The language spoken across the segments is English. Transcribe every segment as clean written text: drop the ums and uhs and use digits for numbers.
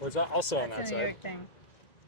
Was that also on That's that a New side? York thing.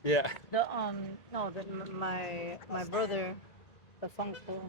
Yeah. The no, my brother, the funkle,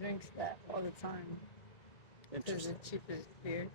drinks that all the time because Interesting. it's the cheapest beer.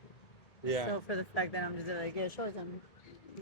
Yeah. So for the fact that I'm just like, yeah, show them,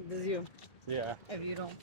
this is you. Yeah. If you don't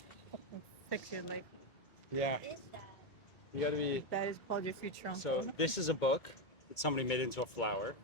fix your life, Yeah. You gotta be. that is called your future So uncle. this is a book that somebody made into a flower,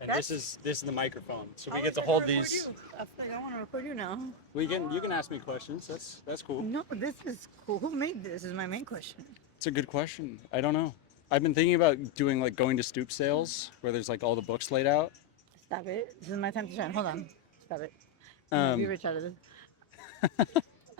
and this That's. is the microphone. So I we was get to trying to hold record these. you. I feel like I want to record you now. You can ask me questions. That's cool. No, this is cool. Who made this? Is my main question. It's a good question. I don't know. I've been thinking about doing like going to stoop sales where there's like all the books laid out. Stop it. This is my time to shine. Hold on. Stop it. I'm gonna be Um, rich out of this.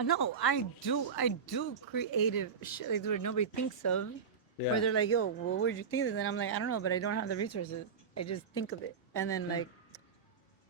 No, I do creative shit like that nobody thinks of. Where yeah. they're like, "Yo, well, where'd you think of this?" And I'm like, "I don't know, but I don't have the resources. I just think of it." And then like,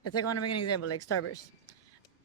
it's like I want to make an example, like Starburst.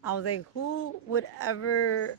I was like, who would ever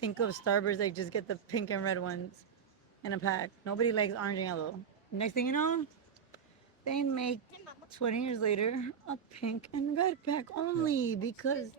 think of Starburst like just get the pink and red ones in a pack? Nobody likes orange and yellow. Next thing you know, they make 20 years later a pink and red pack Yeah. only because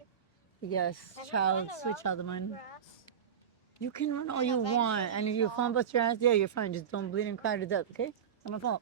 yes, child, sweet child of mine. You can run all you want, and if you fall and bust your ass, yeah, you're fine. Just don't bleed and cry to death, okay? It's not my fault.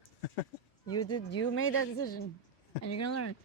You did. You made that decision, and you're gonna learn.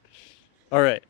All right.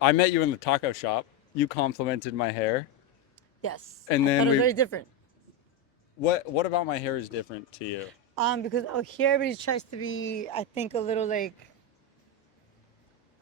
I met you in the taco shop. You complimented my hair, Yes, and I thought then it was we. very different. What about my hair is different to you? Because oh, here everybody tries to be, I think, a little like,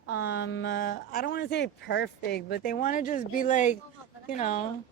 I don't want to say perfect, but they want to just be like, you know,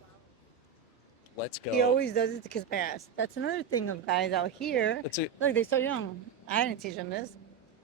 Let's he go. always does it to kiss my ass. That's another thing of guys out here. It's a. It Look, they so young. I didn't teach them this.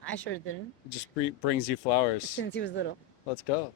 I sure didn't. just brings you flowers. Since he was little. Let's go.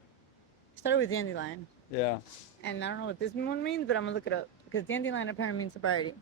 He started with dandelion. Yeah. And I don't know what this one means, but I'm gonna look it up because dandelion apparently means sobriety.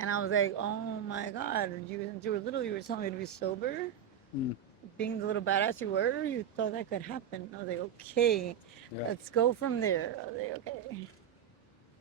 And I was like, oh my god, since you were little, you were telling me to be sober. Mm, Being the little badass you were, you thought that could happen. I was like, okay, yeah. let's go from there. I was like, okay.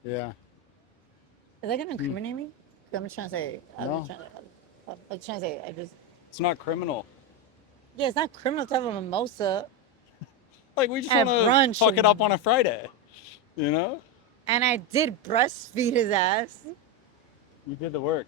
Yeah. Is that gonna Mm, incriminate me? 'Cause I'm just trying to say, no, I'm just trying to say, I just, it's not criminal. yeah, it's not criminal to have a mimosa Like we just want at to brunch, fuck it up on a Friday. You know? and I did breastfeed his ass You did the work.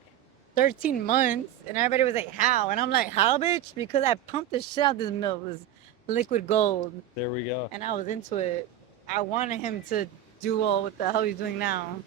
13 months, and everybody was like, how? And I'm like, how, bitch? Because I pumped the shit out of this milk. It was liquid gold, There we go. and I was into it. I wanted him to do all what the hell he's doing now.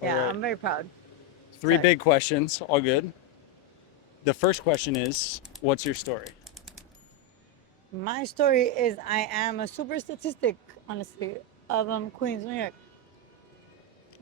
All Yeah, right. I'm very proud. Three Sorry. big questions. All good. The first question is, what's your story? My story is I am a super statistic, honestly, of Queens, New York.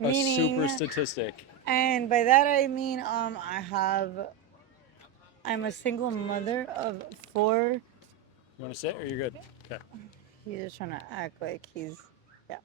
A super Meaning, statistic. and by that I mean I'm a single mother of four. You want to sit or you're good? Okay. He's just trying to act like he's, yeah.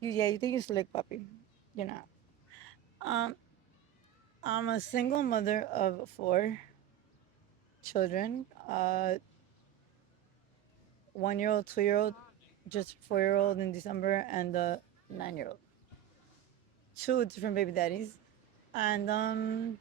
You think you're slick, puppy. You're not. Um, I'm a single mother of four children. 1 year old, 2 year old, just 4 year old in December, and a 9 year old. Two different baby daddies, and I'm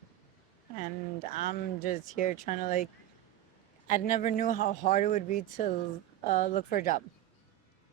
just here trying to like. I never knew how hard it would be to look for a job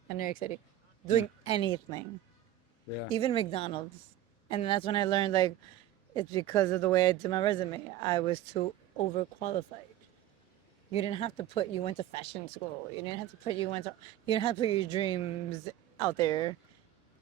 in New York City, Hmm. doing anything, Yeah. even McDonald's. And that's when I learned like it's because of the way I did my resume. I was too overqualified. You didn't have to put you went to fashion school. You didn't have to put you didn't have to put your dreams out there.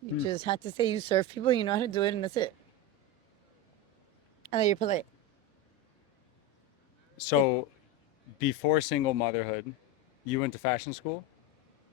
You Hmm. just had to say you serve people, you know how to do it, and that's it. And that you're polite. It, So, before single motherhood, you went to fashion school?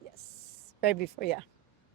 yes. Right before, yeah.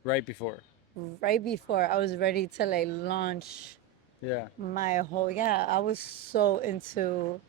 Right before. Right before I was ready to like launch Yeah. my whole, yeah, I was so into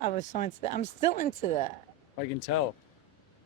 that. I'm still into that. I can tell.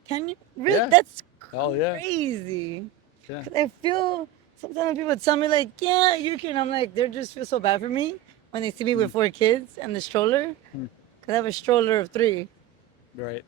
Can you really? Yeah. That's Hell yeah. crazy. Yeah. Cause I feel sometimes people tell me like, yeah, you can. I'm like, they just feel so bad for me when they see me Hmm. with four kids and the stroller. Hmm. Cause I have a stroller of three, Right.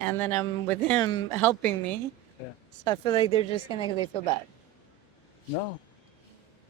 and then I'm with him helping me. Yeah. So I feel like they're just gonna, cause they feel bad. No.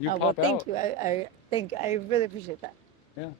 You Well, pop thank out. you. I really appreciate that. Yeah.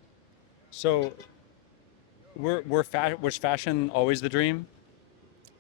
So, was fashion always the dream?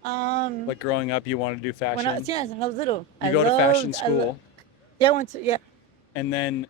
Um, Like growing up, you wanted to do when I fashion. yes, when I was little, You go to fashion school, yeah, I went to yeah, and then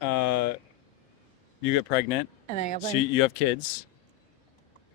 uh, you get pregnant. and then I got So pregnant. you have kids.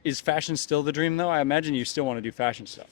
Is fashion still the dream though? I imagine you still want to do fashion stuff.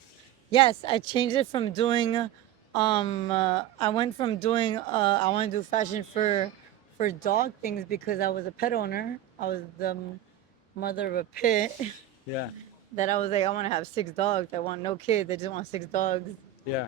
Yes, I changed it from doing. I went from doing. I want to do fashion for dog things because I was a pet owner. I was the mother of a pit. Yeah, That I was like, I want to have 6 dogs. I want no kids. I just want 6 dogs, yeah,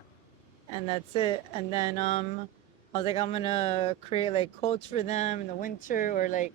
and that's it. And then I was like, I'm gonna create like coats for them in the winter or like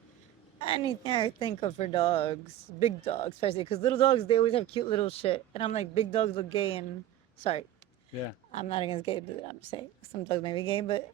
anything I think of for dogs, big dogs, especially because little dogs they always have cute little shit, and I'm like, big dogs look gay and sorry, yeah, I'm not against gay, but I'm just saying some dogs may be gay, but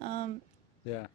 yeah.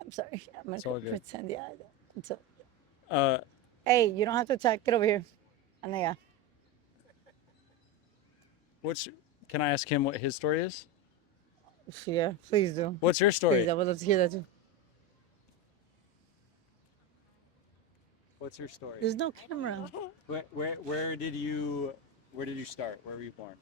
I'm sorry, I'm gonna It's all good. pretend yeah. Until Uh, hey, you don't have to attack. Get over here, and then yeah. what's? Can I ask him what his story is? Yeah, please do. What's your Please, story? I would love to hear that too. What's your story? There's no camera. Where did you start? Where were you born?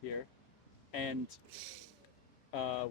Here. And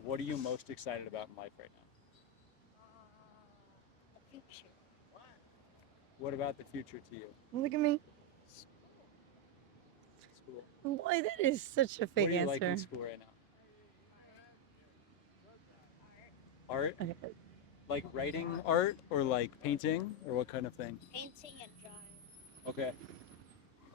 what are you most excited about in life right now? What about the future to you? Look at me. School. Boy, that is such a What fake do you like in answer. school right now? Art? Okay. Like writing art or like painting or what kind of thing? Okay.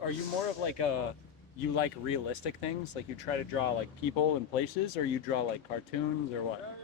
Are you more of like a you like realistic things? Like you try to draw like people and places or you draw like cartoons or what?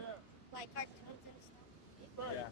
Yeah.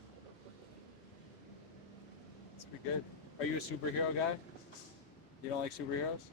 That's pretty good. Are you a superhero guy? You don't like superheroes?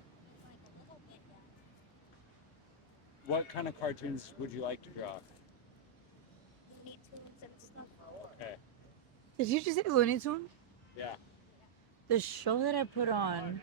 What kind of cartoons would you like to draw? Okay. Did you just say Looney Tunes? Yeah. The show that I put on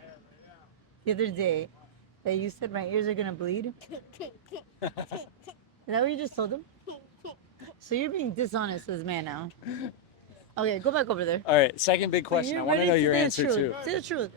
the other day that you said my ears are gonna bleed. Is that what you just told them? So you're being dishonest as man now. Okay, go back over there. All right. Second big But question. I you're want to ready know to your say the answer truth. too. Say the truth.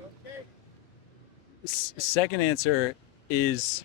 Second answer is,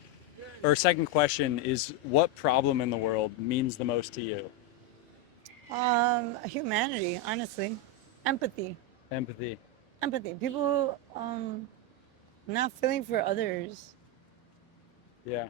or second question is, what problem in the world means the most to you? Humanity, honestly, empathy, Empathy. empathy. People, not feeling for others. Yeah.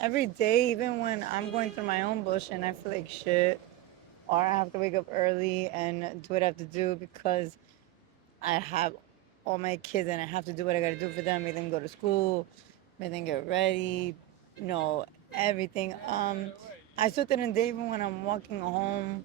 Every day, even when I'm going through my own bullshit and I feel like shit, or I have to wake up early and do what I have to do because I have all my kids and I have to do what I gotta do for them, make them go to school, make them get ready, you know, everything. I still didn't day even when I'm walking home,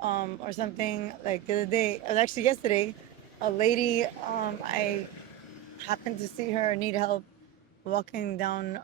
or something. Like the other day, it was actually yesterday, a lady, I happened to see her need help walking down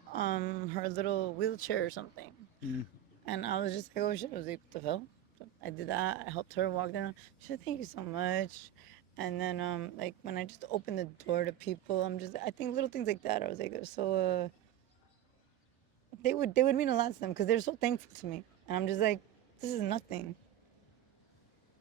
her little wheelchair or something. Mm. And I was just like, oh shit, I was like, what the hell? I did that. I helped her walk down. She said, thank you so much. And then, like, when I just opened the door to people, I think little things like that, I was like, so, they would mean a lot to them because they're so thankful to me. And I'm just like, this is nothing.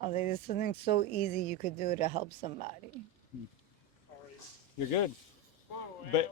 I was like, this is something so easy you could do to help somebody. You're good. But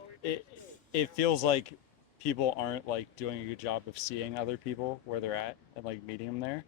it feels like people aren't like doing a good job of seeing other people where they're at and like meeting them there.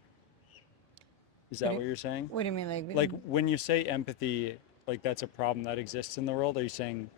Is What that do what you, you're saying? what do you mean, like, Like when you say empathy, like that's a problem that exists in the world. Are you saying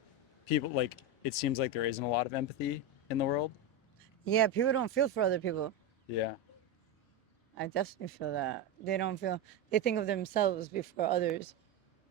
people like it seems like there isn't a lot of empathy in the world? yeah, people don't feel for other people. Yeah. I definitely feel that. They don't feel, they think of themselves before others.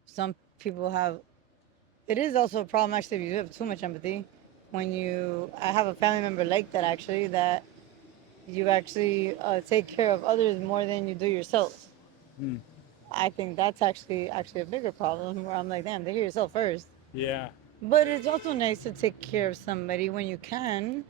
Some people have, it is also a problem actually if you have too much empathy. I have a family member like that actually, that you actually take care of others more than you do yourself. Hmm. I think that's actually a bigger problem where I'm like, damn, take care of yourself first. Yeah. But it's also nice to take care of somebody when you can.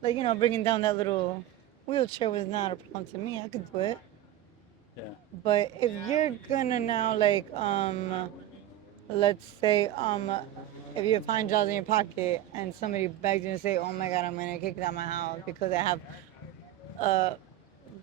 Like, bringing down that little wheelchair was not a problem to me. I could do it. Yeah. But if you're gonna now, like, let's say, if you find jobs in your pocket and somebody begs you to say, oh my God, I'm gonna kick down my house because I have uh,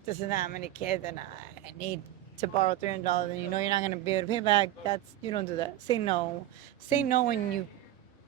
this and that many kids and I need to borrow $300 and you know you're not gonna be able to pay back, that's you don't do that. Say no. Say no when you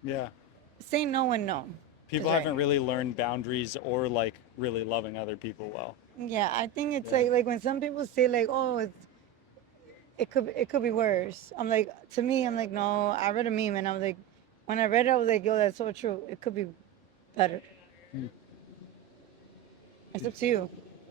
Yeah. say no when no is People right. haven't really learned boundaries or like really loving other people well. Yeah, I think it's Yeah. like when some people say like, oh, it could be worse. I'm like, to me, I'm like, no. I read a meme and I was like, when I read it, I was like, yo, that's so true. It could be better. Mm. It's up to you,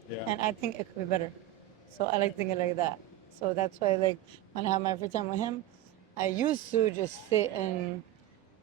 Yeah. and I think it could be better. So I like thinking like that. So that's why, like, when I have my free time with him, I used to just sit and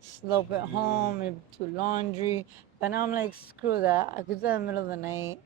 slope at home and do laundry. But now I'm like, screw that. I could do that in the middle of the night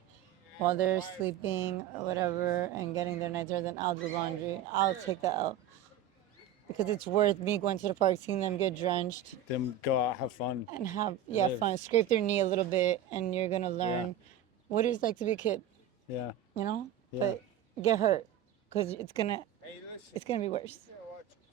while they're sleeping or whatever and getting their nights, then I'll do laundry. I'll take that out because it's worth me going to the park, seeing them get drenched Them go out, have fun, and have, yeah, live. fun. Scrape their knee a little bit, and you're gonna Yeah. learn what it's like to be a kid, Yeah. you know? Yeah. But get hurt because it's gonna be worse.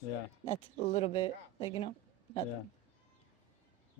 Yeah. That's a little bit like, Yeah. nothing.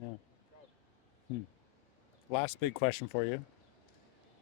Yeah. Hmm. Last big question for you.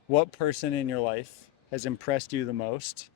What person in your life has impressed you the most,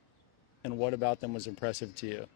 and what about them was impressive to you?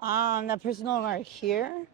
That person no longer here.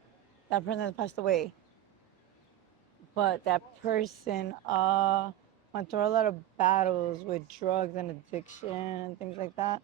That person has passed away. But that person went through a lot of battles with drugs and addiction and things like that.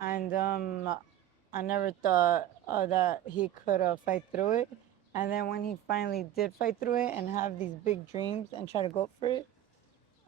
And I never thought that he could fight through it. And then when he finally did fight through it and have these big dreams and try to go for it,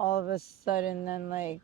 all of a sudden, then like,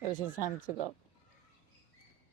it was his time to go.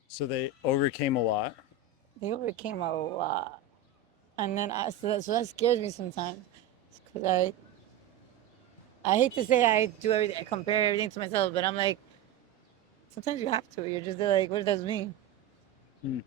So they overcame a lot. They overcame a lot, and then so that scares me sometimes, because I hate to say I do everything, I compare everything to myself, but I'm like, sometimes you have to. You're just like, what does that mean? Hmm.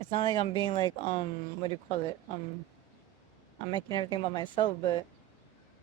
It's not like I'm being like, what do you call it? I'm making everything about myself, but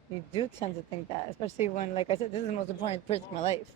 you do tend to think that, especially when, like I said, this is the most important person in my life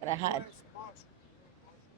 that I had.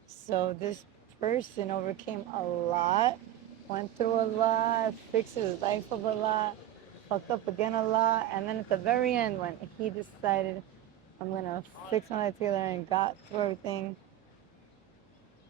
So this person overcame a lot, went through a lot, fixed his life up a lot, fucked up again a lot, and then at the very end, when he decided I'm gonna fix my life together and got through everything,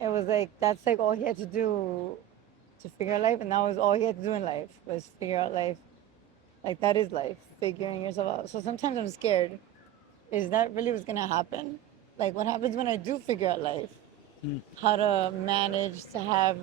it was like that's like all he had to do to figure out life, and that was all he had to do in life was figure out life. Like that is life, figuring yourself out. So sometimes I'm scared. Is that really what's gonna happen? Like what happens when I do figure out life? Hmm. How to manage to have,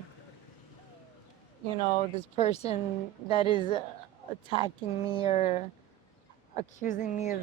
this person that is attacking me or accusing me of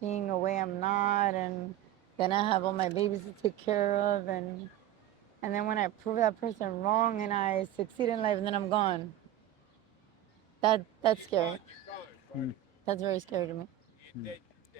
being a way I'm not, and then I have all my babies to take care of, and then when I prove that person wrong and I succeed in life, and then I'm gone. That's scary. Hmm. That's very scary to me. Hmm.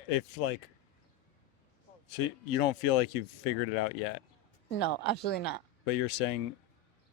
If like, so you don't feel like you've figured it out yet, No, absolutely not. but you're saying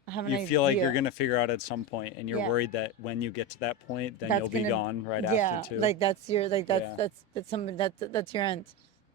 I have an you feel like you're idea. gonna figure out at some point, and you're Yeah, worried that when you get to that point, then that's you'll be gonna. gone right after Yeah, too. like that's your like Yeah. that's something that's your end.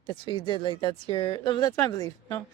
That's what you did. Like that's your. That's my belief. No,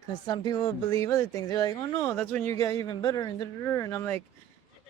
because some people Hmm. believe other things. They're like, oh no, that's when you get even better and da, da, da. And I'm like,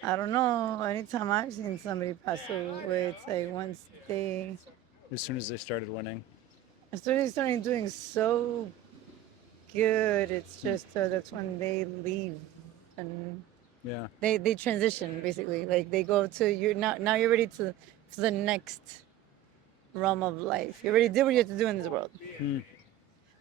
I don't know. Anytime I've seen somebody pass away, it's like once they As soon as they started winning. starting doing so good, it's Hmm. just that's when they leave and Yeah. they transition basically. Like they go to you now you're ready to the next realm of life. You already did what you had to do in this world. Hmm.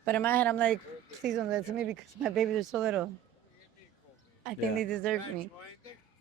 But in my head, I'm like, please don't do that to me because my babies are so little. I think Yeah. they deserve me.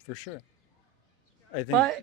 For sure. I think. But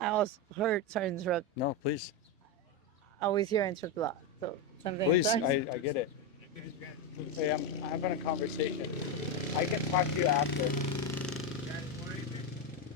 I also heard, sorry to interrupt, No, please. I always hear I interrupt a lot. So sometimes, Please. sorry. I get it. Hey, I'm having a conversation. I can talk to you after.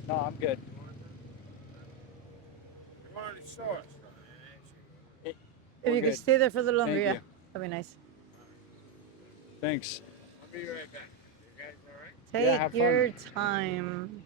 No, I'm good. It, If we're you could good. stay there for a little longer, Thank yeah, you. that'd be nice. Thanks. Yeah, Take have your fun. time.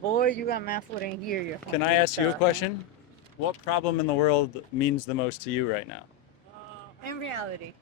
Boy, you got math food in here. You're Can I hungry. ask you a question? What problem in the world means the most to you right now? In reality.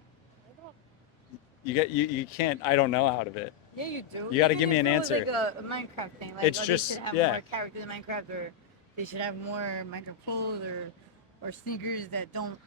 You can't I don't know out of it. Yeah, you do. You got to Even give me if an it was answer. like a Minecraft thing, like, It's oh, they should just have yeah. more characters in Minecraft, or they should have more Minecraft pools, or or sneakers that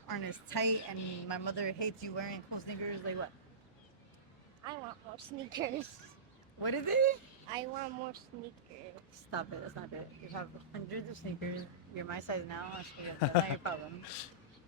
aren't as tight, and my mother hates you wearing cool sneakers? Like what? I want more sneakers. What is it? I want more sneakers. Stop it. That's not it. You have hundreds of sneakers. You're my size now. That's not your problem.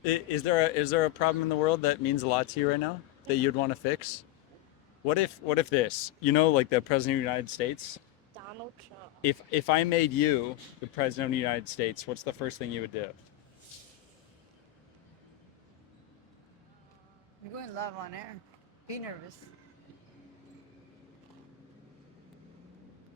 Is there a problem in the world that means a lot to you right now that you'd want to fix? What if this? Like the president of the United States. Donald Trump. If I made you the president of the United States, what's the first thing you would do? You're going live on air. Be nervous.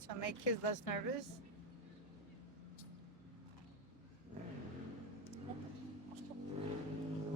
To make kids less nervous.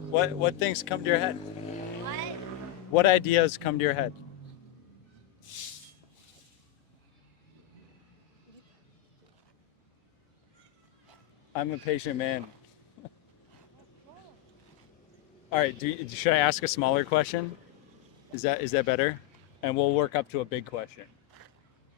What things come to your head? What? What ideas come to your head? I'm a patient man. All right, should I ask a smaller question? Is that better? And we'll work up to a big question.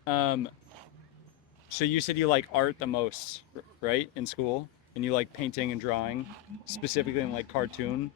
So you said you like art the most, right, in school? And you like painting and drawing, specifically in like cartoon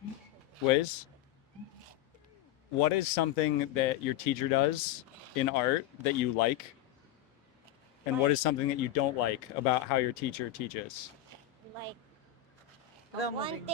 ways. What is something that your teacher does in art that you like? And what is something that you don't like about how your teacher teaches? Like Without one moving.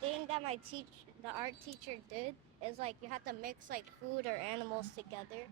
thing that the art teacher did is like you have to mix like food or animals together,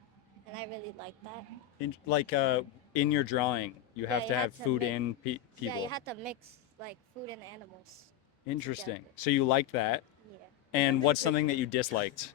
and I really like that. In your drawing, you have Yeah, to you have have to food mix- and Yeah, people. you have to mix like food and animals. Interesting. together. So you like that. Yeah. And what's something that you disliked?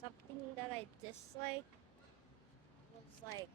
Something that I dislike was like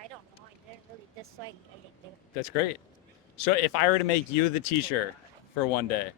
I don't know. I didn't really dislike anything. That's great. So if I were to make you the teacher for one day,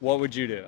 what would you do?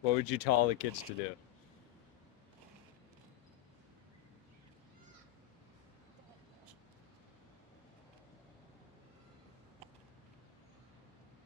What would you tell all the kids to do?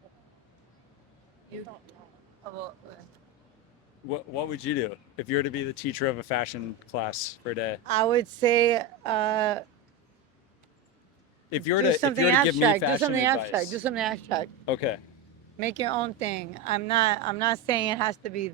I You. don't know. Oh, well, What would you do if you were to be the teacher of a fashion class for a day? I would say If you were do to if you something were to give me abstract. Do fashion something abstract. advice. Do something abstract. Okay. Make your own thing. I'm not saying it has to be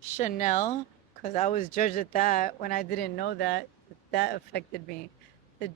Chanel, because I was judged at that when I didn't know that affected me. The,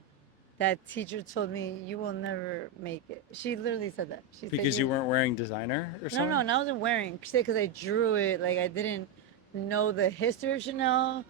that teacher told me you will never make it. She literally said that. She Because said you weren't wearing designer or no, something? no, and I wasn't wearing. She said because I drew it, like I didn't know the history of Chanel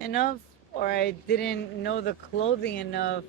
enough, or I didn't know the clothing enough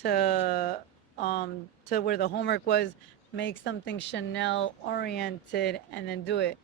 to where the homework was make something Chanel oriented and then do it.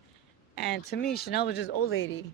And to me, Chanel was just old lady.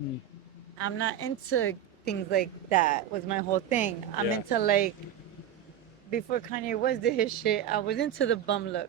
Hmm. I'm not into things like that. Was my whole thing. I'm Yeah. into like before Kanye West did his shit. I was into the bum look,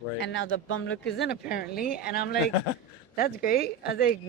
Right. and now the bum look is in apparently. And I'm like, that's great. I was like,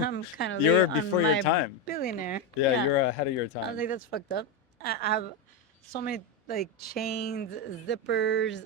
I'm kind of You were late on before your my time. billionaire. Yeah, you're ahead of your I was time. like, that's fucked up. I have so many like chains, zippers,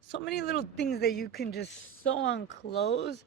so many little things that you can just sew on clothes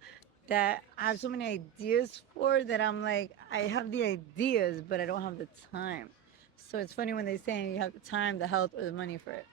that I have so many ideas for that I'm like, I have the ideas, but I don't have the time. So it's funny when they say you have the time, the health, or the money for it.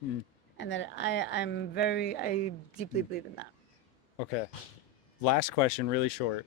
Hmm. And that I deeply believe in that. Okay. Last question, really short.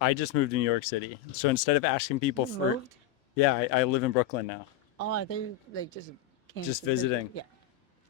I just moved to New York City. So instead of asking people You for, moved? yeah, I live in Brooklyn now. Oh, I thought you like just came Just to visit. visiting. Yeah.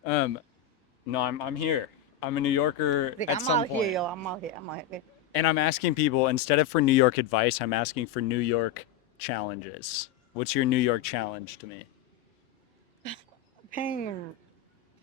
Um, no, I'm here. I'm a New Yorker Like at I'm some out here, point. yo. I'm out here. I'm out here. And I'm asking people, instead of for New York advice, I'm asking for New York challenges. What's your New York challenge to me? Paying,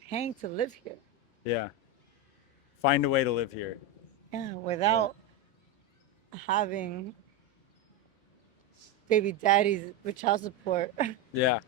paying to live here. Yeah. Find a way to live here. Yeah, without having baby daddies with child support, Yeah.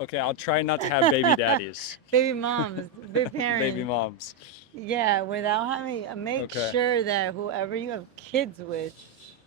Okay, I'll try not to have baby daddies, baby moms, baby parents. baby moms. Yeah, without having, make Okay. sure that whoever you have kids with,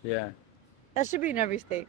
Yeah. that should be in every state.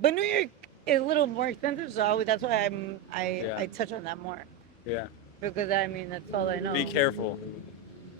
But New York is a little more expensive, so that's why Yeah. I touch on that more Yeah. because I mean that's all I know. Be careful.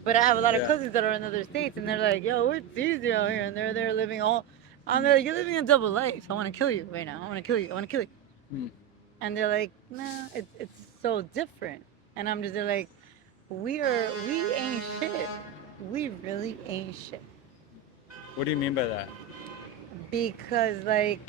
But I have a lot of Yeah. cousins that are in other states, and they're like, "Yo, it's easy out here," and they're living all. I'm like, "You're living a double life. I want to kill you right now. I want to kill you. I want to kill you." Hmm. And they're like, "Nah, it's so different." And I'm just like, we ain't shit. We really ain't shit. What do you mean by that? Because like,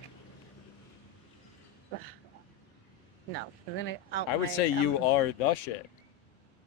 no, I'm gonna out I would say my. you are the shit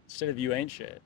instead of you ain't shit.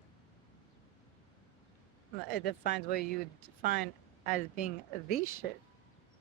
It defines what you define as being the shit.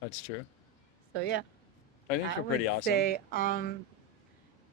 That's true. So yeah, I think I you're would pretty awesome. say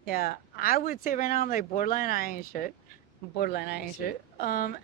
yeah, I would say right now I'm like borderline. I ain't shit. Borderline. I We'll ain't see. shit.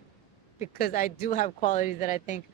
Because I do have qualities that I think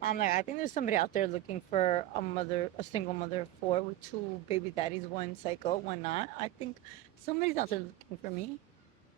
I'm like I think there's somebody out there looking for a mother, a single mother four with two baby daddies, one psycho, one not. I think somebody's out there looking for me.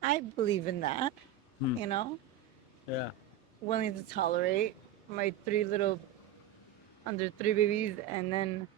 I believe in that. Hmm. You know, Yeah. willing to tolerate my three little under three babies, and then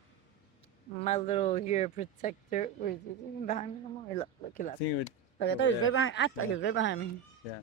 my little here protector. Where is he? Is he behind me no more? Look, look, he I left. think it would. Look, I thought Over he was right there. behind. I thought Yeah. he was right behind me. Yeah.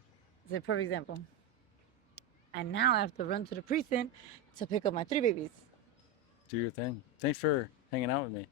It's a perfect example. And now I have to run to the precinct to pick up my three babies. Do your thing. Thanks for hanging out with me.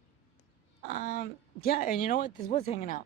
Yeah, and you know what? This was hanging out.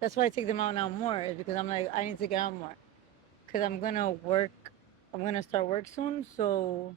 That's why I take them out now more, is because I'm like, I need to get out more. Because I'm gonna work, I'm gonna start work soon, so,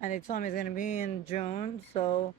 and they told me it's gonna be in June, so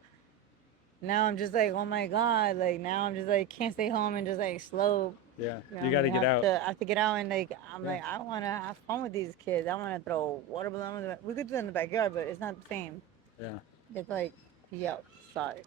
now I'm just like, oh my God, like now I'm just like, can't stay home and just like slow. Yeah. You You know, got to I get have out. to, I have to get out and like, I'm Yeah. like, I wanna have fun with these kids. I wanna throw water balloons. We could do it in the backyard, but it's not the same. Yeah. It's like, be outside.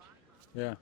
Yeah.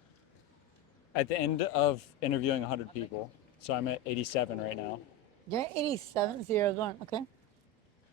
At the end of interviewing 100 people, so I'm at 87 right now, You're 87, 0 1, okay?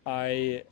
I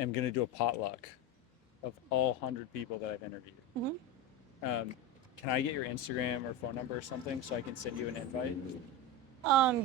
am going to do a potluck of all 100 people that I've interviewed. Mm-hmm. Can I get your Instagram or phone number or something so I can send you an invite?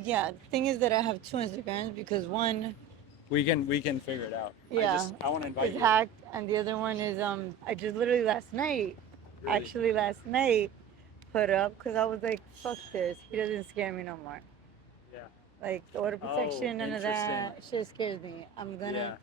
Yeah. The thing is that I have two Instagrams because one, We can figure it out. yeah, I want to invite is you. hacked, and the other one is I just literally last night, Really? actually last night, put up because I was like, fuck this. He doesn't scare me no more. Yeah. Like the water Oh, protection, none of interesting. that shit scares me. I'm Yeah. gonna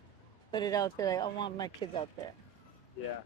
put it out there. Like I want my kids out there. Yeah.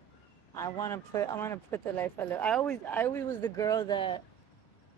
I want to put the life I live. I always was the girl that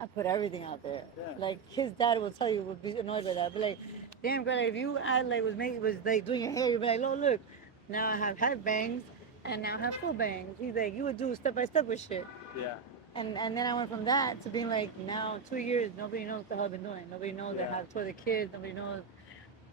I put everything out there. Yeah. Like his dad will tell you would be annoyed by that. But like, damn girl, like, if you had like was like doing your hair, you'd be like, oh look, now I have half bangs and now I have full bangs. He's like, you would do step by step with shit. Yeah. And then I went from that to being like, now 2 years, nobody knows what the hell I've been doing. Nobody knows I Yeah. have two other kids. Nobody knows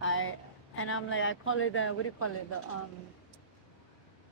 I, and I'm like, I call it the what do you call it, the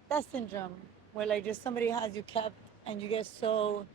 that syndrome where like just somebody has you kept and you get so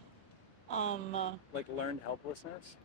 Like learned helplessness?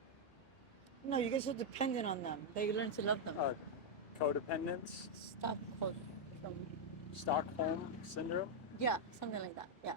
no, you get so dependent on them that you learn to love them. Codependence? Stop quote from Stockholm syndrome? yeah, something like that. Yeah,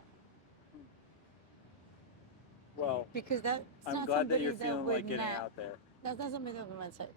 Well, because that's I'm not glad that somebody you're that feeling would like getting not. out there. That's not somebody that would my type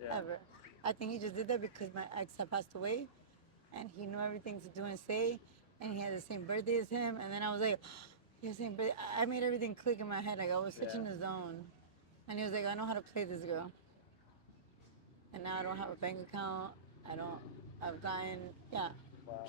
Yeah. ever. I think he just did that because my ex had passed away, and he knew everything to do and say, and he had the same birthday as him. And then I was like, he has the same birthday. I made everything click in my head. Like I was such in Yeah. the zone, and he was like, I know how to play this girl. And now I don't have a bank account. I don't. I've gotten yeah, Wow.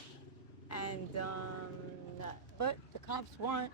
and but the cops want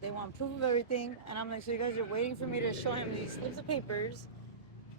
they want proof of everything, and I'm like, so you guys are waiting for me to show him these slips of papers,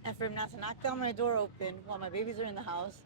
and for him not to knock down my door open while my babies are in the house,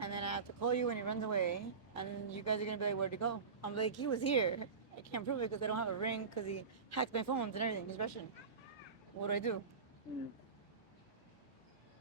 and then I have to call you when he runs away, and you guys are gonna be like, where'd he go? I'm like, he was here. I can't prove it because I don't have a ring because he hacked my phones and everything. He's Russian. What do I do? Mm.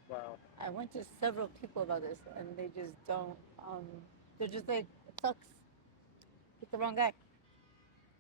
Wow. I went to several people about this, and they just don't. They're just like, it sucks. Pick the wrong guy.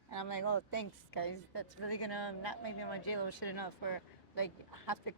And I'm like, oh, thanks, guys. That's really gonna not make me on my jail shit enough for like have to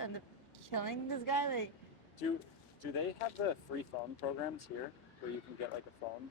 end up killing this guy. Like, Do they have the free phone programs here where you can get like a phone?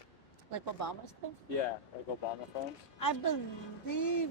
like Obama stuff. Yeah, like Obama phones. I believe,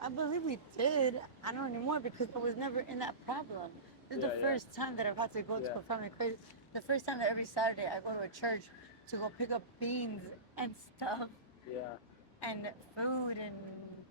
I believe we did. I don't anymore because I was never in that problem. This is Yeah, the yeah. first time that I've had to go Yeah. to a family crazy. The first time that every Saturday I go to a church to go pick up beans and stuff Yeah. and food and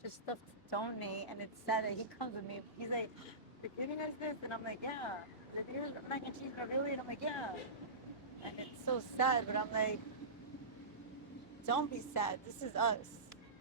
just stuff to donate. And it's sad that he comes with me. He's like, "You're giving us this?" And I'm like, "Yeah." He's like, "Here's mac and cheese ravioli," and I'm like, "Yeah." And it's so sad, but I'm like, "Don't be sad. This is us.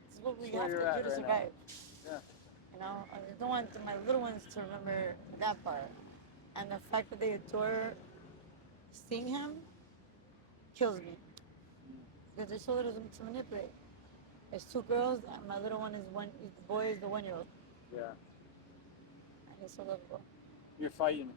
This is what we That's where have you're to at do to right survive." now. Yeah. You know, I just don't want my little ones to remember that part. And the fact that they adore seeing him kills me because they're so little to manipulate. There's two girls, and my little one is one. The boy is the 1 year old, Yeah. and he's so lovable. You're fighting.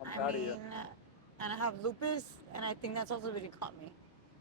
I'm proud of you. And I have lupus, and I think that's also really caught me.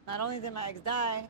Not only did my ex die,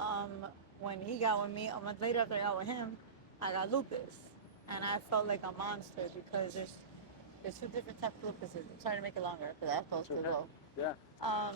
um, when he got with me, a month later after I got with him, I got lupus, and I felt like a monster because there's two different types of lupuses. I'm trying to make it longer because I have to go. Yeah.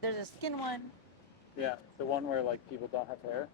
There's a skin one, Yeah. The one where like people don't have hair.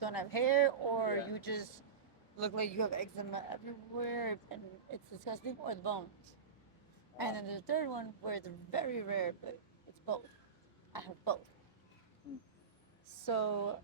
don't have hair, or Yeah. you just look like you have eczema everywhere and it's disgusting, or the bones. And then there's a third one where it's very rare, but it's both. I have both. Hmm. So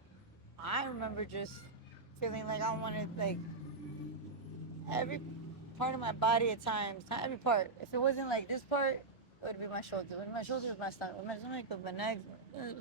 I remember just feeling like I wanted like every part of my body at times, not every part. If it wasn't like this part, it would be my shoulder. When my shoulder was my stomach. When my stomach was my neck,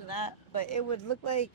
that. But it would look like,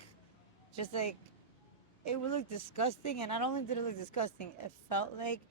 just like, it would look disgusting. And not only did it look disgusting, it felt like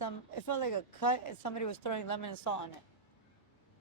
a cut and somebody was throwing lemon and salt on it.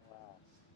Wow.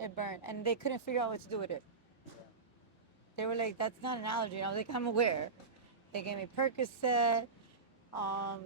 It burned, and they couldn't figure out what to do with it. Yeah. They were like, "That's not an allergy." And I was like, "I'm aware." They gave me Percocet. Um,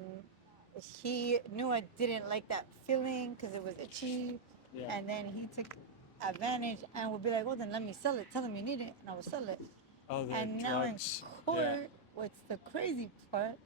he knew I didn't like that feeling because it was itchy. Yeah. And then he took advantage and would be like, "Well, then let me sell it. Tell him you need it," and I would sell it. Oh, the And drugs. now in court, what's the crazy part?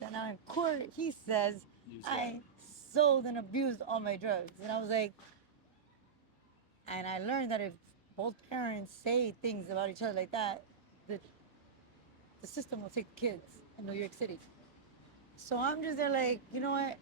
That now in court, he says I sold and abused all my drugs, and I was like, and I learned that if both parents say things about each other like that, the the system will take the kids in New York City. So I'm just there like, you know what?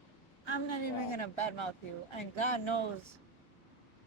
I'm not even gonna badmouth you, and God knows,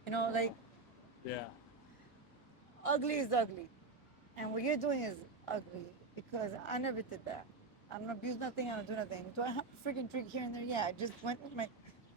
like Yeah. ugly is ugly, and what you're doing is ugly because I never did that. I don't abuse nothing. I don't do nothing. Do I have a freaking drink here and there? Yeah, I just went with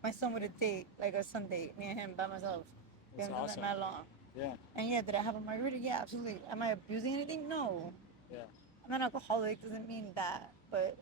my son with a date, like a Sunday, me and him by myself. We That's haven't done awesome. that long. Yeah. And yeah, did I have a margarita? Yeah, absolutely. Am I abusing anything? No. Yeah. I'm not alcoholic. Doesn't mean that. But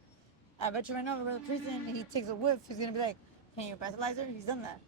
I bet you right now, if we're in prison, he takes a whiff. He's gonna be like, "Can you breathalyze her?" He's done that.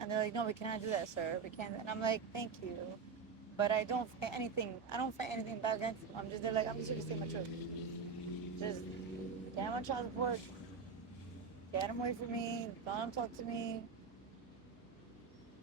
And they're like, "No, we cannot do that, sir. We can't." And I'm like, "Thank you." But I don't fight anything. I don't fight anything bad against him. I'm just there like, I'm just here to say my truth. Just get him on child support. Get him away from me. Don't let him talk to me.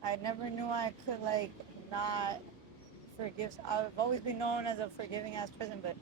I never knew I could like not forgive. I've always been known as a forgiving ass person, but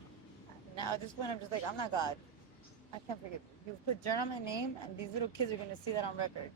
now at this point, I'm just like, I'm not God. I can't forgive you. You've put dirt on my name, and these little kids are gonna see that on record.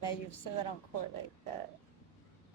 That you've said that on court, like that.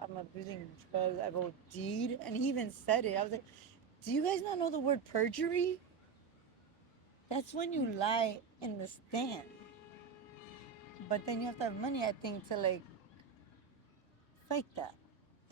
I'm abusing drugs. I've OD'd, and he even said it. I was like, "Do you guys not know the word perjury? That's when you lie in the stand. But then you have to have money, I think, to like fight that.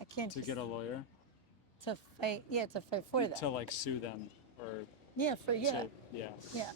I can't To just get a lawyer. to fight. Yeah, to fight for that. To like sue them or. Yeah, Yeah. Yeah.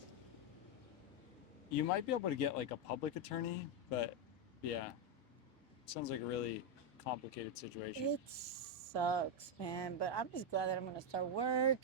You might be able to get like a public attorney, but yeah, it sounds like a really complicated situation. It sucks, man. But I'm just glad that I'm gonna start work.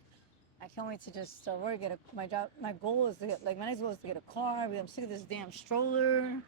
I can't wait to just start work. My job. My goal is to get my next goal is to get a car. I'm sick of this damn stroller.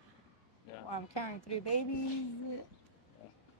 Yeah. Where I'm carrying 3 babies.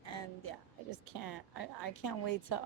And yeah, I just can't. I can't wait to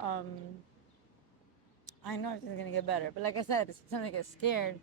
I know everything's gonna get better, but like I said, sometimes I get scared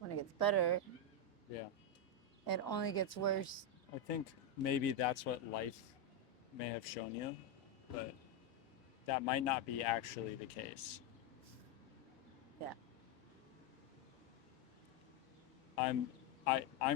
when it gets better. Yeah. It only gets worse. I think maybe that's what life may have shown you, but that might not be actually the case. Yeah. I'm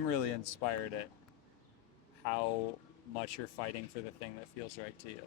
really inspired at how much you're fighting for the thing that feels right to you.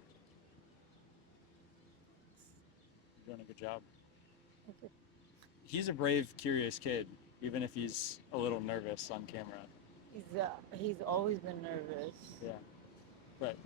You're doing a good job. Okay. He's a brave, curious kid, even if he's a little nervous on camera. He's always been nervous. Yeah. But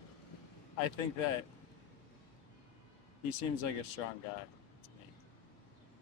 I think that he seems like a strong guy to me.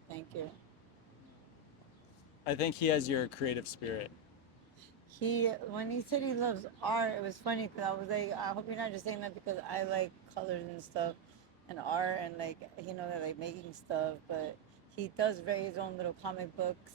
Thank you. I think he has your creative spirit. When he said he loves art, it was funny because I was like, I hope you're not just saying that because I like colors and stuff and art and like, that like making stuff, but he does write his own little comic books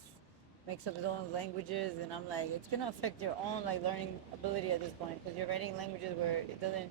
makes up his own languages, and I'm like, it's gonna affect your own like learning ability at this point because you're writing languages where it doesn't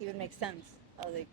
even make sense. I was like,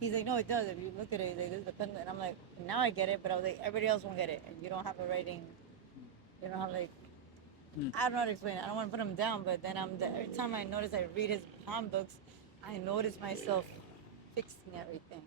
he's like, no, it does. If you look at it, like, this depends. And I'm like, now I get it, but I was like, everybody else won't get it, and you don't have a writing. You don't have like, I don't know how to explain it. I don't want to put him down, but then every time I notice I read his palm books, I notice myself fixing everything.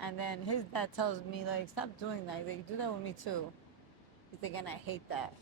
And then his dad tells me like, stop doing that. He's like, you do that with me too. He's like, and I hate that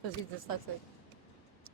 because he's dyslexic.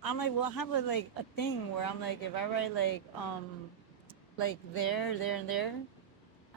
I'm like, well, I have a thing where I'm like, if I write like there, there, and there,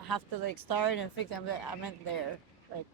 I have to like start and fix it. I'm like, I meant there, like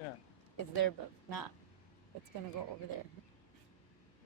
Yeah. it's there, but not. It's gonna go over there.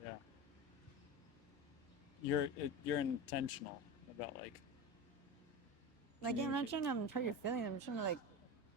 Yeah. You're intentional about like Like, yeah, I'm not trying to hurt your feelings. I'm trying to like,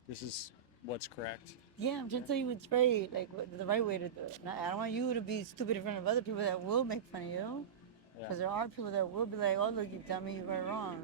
this is what's correct. yeah, I'm trying to tell you what's right, like the right way to do it. I don't want you to be stupid in front of other people that will make fun of you. Yeah. Because there are people that will be like, oh, look, you tell me you were wrong.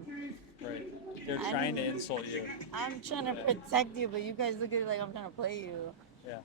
Right. They're trying to insult you. I'm trying to protect you, but you guys look at it like I'm trying to play you. Yeah.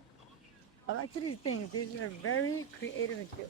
I like to these things. These are very creative and cute.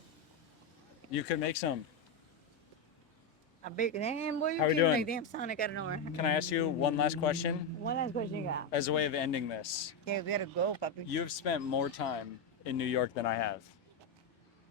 You could make some. A big damn boy, you How we came doing? like damn Sonic out of nowhere. Can I ask you one last question One last question you got. as a way of ending this? Yeah, we gotta go, puppy. You have spent more time in New York than I have.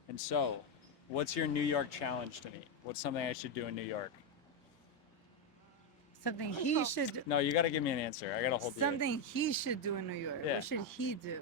And so, what's your New York challenge to me? What's something I should do in New York? Something he should do. No, you got to give me an answer. I got to hold you. Something he should do in New York. Yeah. What should he do?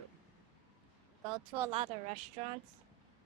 Go to a lot of restaurants.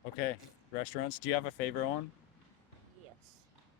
Okay. Restaurants. Do you have a favorite one? Yes.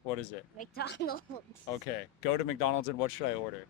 What is it? McDonald's. Okay. Go to McDonald's and what should I order?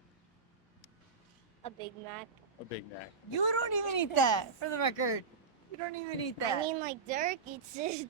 A Big Mac. A Big Mac. You don't even eat that, for the record. You don't even eat that. I mean, like Derek eats it.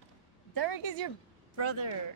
Derek is your brother.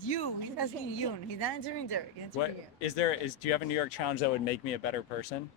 You. He's asking you. He's not answering Derek. He's answering What you. do you have a New York challenge that would make me a better person?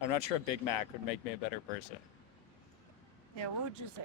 I'm not sure a Big Mac would make me a better person. Yeah, what would you say?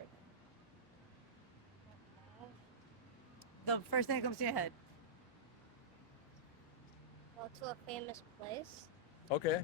The first thing that comes to your head. Go to a famous place. Okay.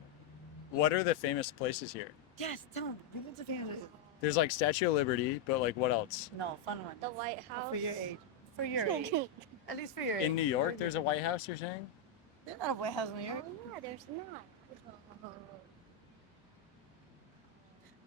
What are the famous places here? Yes, tell him. We've been to family. There's like Statue of Liberty, but like what else? No, fun one. The White House. For your age. For your age. At least for your age. In New York, there's a White House, you're saying? There's not a White House in New Oh, York. yeah, there's not.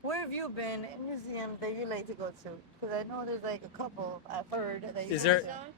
Where have you been in museums that you like to go to? Because I know there's like a couple I've heard that you Is like there- to go. Zone?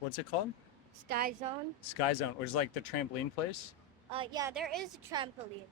What's it called? Sky Zone. Sky Zone, which is like the trampoline place. Yeah, there is a trampoline.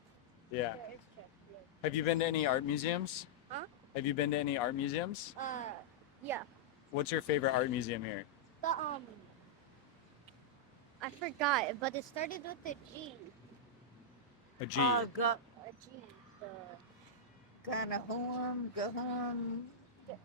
Yeah. There is trampoline. Have you been to any art museums? Huh? Have you been to any art museums? Yeah. What's your favorite art museum here? The I forgot, but it started with a G. A G. Oh, go. A G. The Gahom.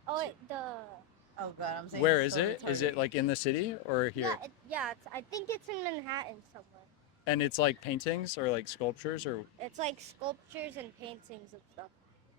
oh, wait, the Oh God, I'm saying. Where it's is so it? Is retarded. it like in the city or here? I think it's in Manhattan somewhere. And it's like paintings or like sculptures or It's like sculptures and paintings and stuff.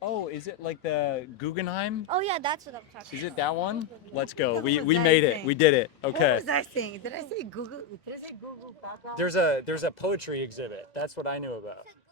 oh, is it like the Guggenheim? Oh yeah, that's what I'm talking Is about. it that one? Let's go. What We was I made it. saying? We did it. What Okay. was I saying? Did I say Google? Did I say Google? Gaga? There's a poetry exhibit. That's what I knew about. It's a